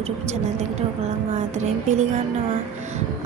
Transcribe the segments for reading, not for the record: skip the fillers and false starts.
YouTube channel එකට ඔයගොල්ලන් ආදරයෙන් පිළිගන්නවා.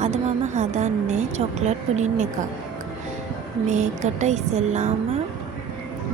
අද මම හදන්නේ චොක්ලට් පුඩින් එකක්. මේකට ඉස්සෙල්ලාම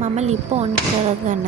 මම ලිප ඔන් කරගෙන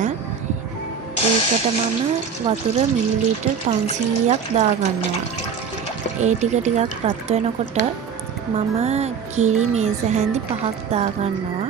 ඒකට මම වතුර මිලිලීටර් 500ක් දාගන්නවා. ඒ ටික ටිකක් රත් වෙනකොට මම කිරි මේස හැඳි 5ක් දාගන්නවා.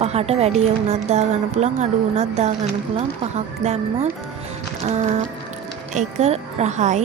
5ට වැඩි වුණත් දාගන්න පුළුවන්, අඩු වුණත් දාගන්න පුළුවන්. 5ක් දැම්මොත් ඒක රහයි,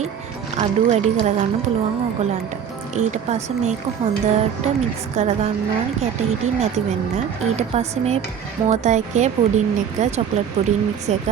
අඩු වැඩි කරගන්න පුළුවන් ඕගොල්ලන්ට. ඊට පස්සේ මේක හොඳට මික්ස් කරගන්න ඕනේ කැට හිටින් නැති වෙන්න. ඊට පස්සේ මේ මෝතා එකේ පුඩින් එක, චොක්ලට් පුඩින් මික්ස් එක,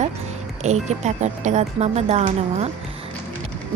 ඒකේ පැකට් එකත් මම දානවා.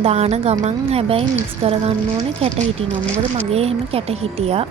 දාන ගමන් හැබැයි මික්ස් කරගන්න ඕනේ කැට හිටිනවා. මොකද මගේ එහෙම කැට හිටියා.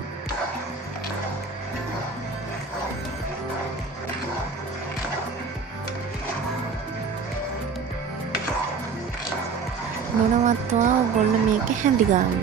මොනවත්වා ඔයගොල්ලෝ මේක හැඳි ගන්න.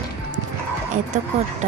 එතකොට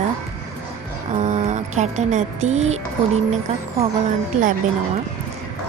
කැට නැති පුඩින් එකක් ඔයගොල්ලන්ට ලැබෙනවා.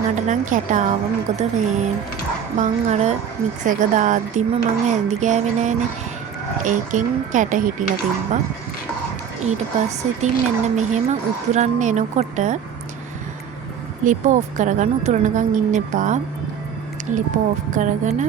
මට නම් කැට ආවා. මොකද මං අර මික්ස් එක දාද්දිම මං හැඳි ගෑවේ නෑනේ. ඒකෙන් කැට හිටිලා තිබ්බා. ඊට පස්සේ ඉතින් මෙන්න මෙහෙම උතුරන්න එනකොට ලිප ඕෆ් කරගන්න. උතුරනකන් ඉන්න එපා. ලිප ඕෆ් කරගෙන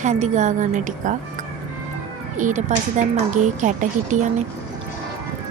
හැඳි ගාගන්න ටිකක්. ඊට පස්සේ දැන් මගේ කැට හිටියනේ.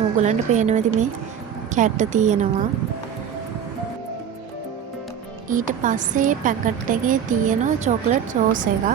ඕගොල්ලන්ට පේනවද මේ කැට තියෙනවා. ඊට පස්සේ පැකට් එකේ තියෙන චොක්ලට් සෝස් එකක්.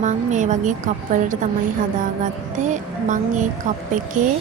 මං මේ වගේ කප් වලට තමයි හදාගත්තේ. මං ඒ කප් එකේ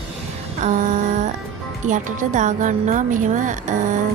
යටට දාගන්නවා මෙහෙම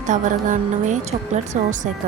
තවර ගන්නවා චොක්ලට් සෝස් එක.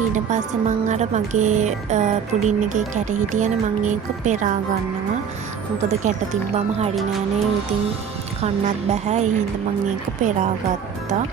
ඊට පස්සේ මං අර මගේ පුඩින් එකේ කැට හිටියනේ මං ඒක පෙරා ගන්නවා. මොකද කැට තිබ්බම හරි නෑනේ. ඉතින් කන්නත් බෑ. ඒ හින්දා මං ඒක පෙරා ගත්තා.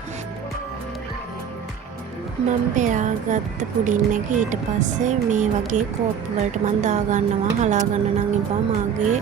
මම පෙරාගත්ත පුඩින් එක ඊට පස්සේ මේ වගේ කෝප් වලට මං දාගන්නවා. හලා ගන්න නම් එපා. මාගේ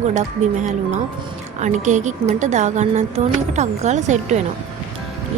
ගොඩක් බිම හැලුණා. අනික ඒක ඉක්මනට දාගන්නත් ඕනේ. ඒක ටක් ගාලා සෙට් වෙනවා.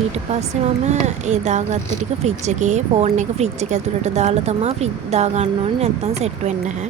ඊට පස්සේ මම ඒ දාගත්ත ටික ෆ්‍රිජ් එකේ, ෆෝන් එක ෆ්‍රිජ් එක ඇතුළට දාලා තමයි දාගන්න ඕනේ. නැත්තම් සෙට් වෙන්නේ නැහැ.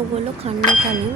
ඔයගොල්ලෝ කන්න කලින්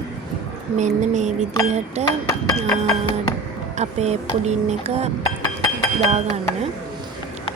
මෙන්න මේ විදිහට අපේ පුඩින් එක දාගන්න.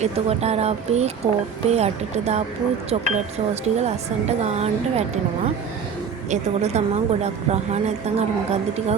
එතකොට අර අපි කෝප්පේ යටට දාපු චොක්ලට් සෝස් ටික ලස්සනට ගානට වැටෙනවා. එතකොට තමයි ගොඩක් රහ. නැත්තම් අර මොකද්ද ටිකක්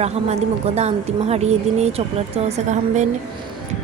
රහ මදි. මොකද අන්තිම හරියේදීනේ චොක්ලට් සෝස් එක හම්බෙන්නේ.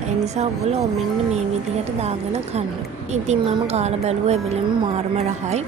ඒ නිසා ඔයගොල්ලෝ මෙන්න මේ විදිහට දාගෙන කන්න. ඉතින් මම කාලා බැලුවා එවෙලෙම මාරම රහයි.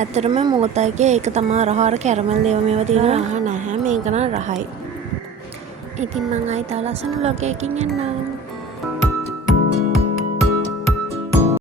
ඇත්තටම මෝතා එකේ ඒක තමයි රහ. අර කැරමල් මේවා තියෙන රහ නැහැ. මේක නම් රහයි. ඉතින් මං ආයි තව ලස්සන vlog එකකින් යන්නම්.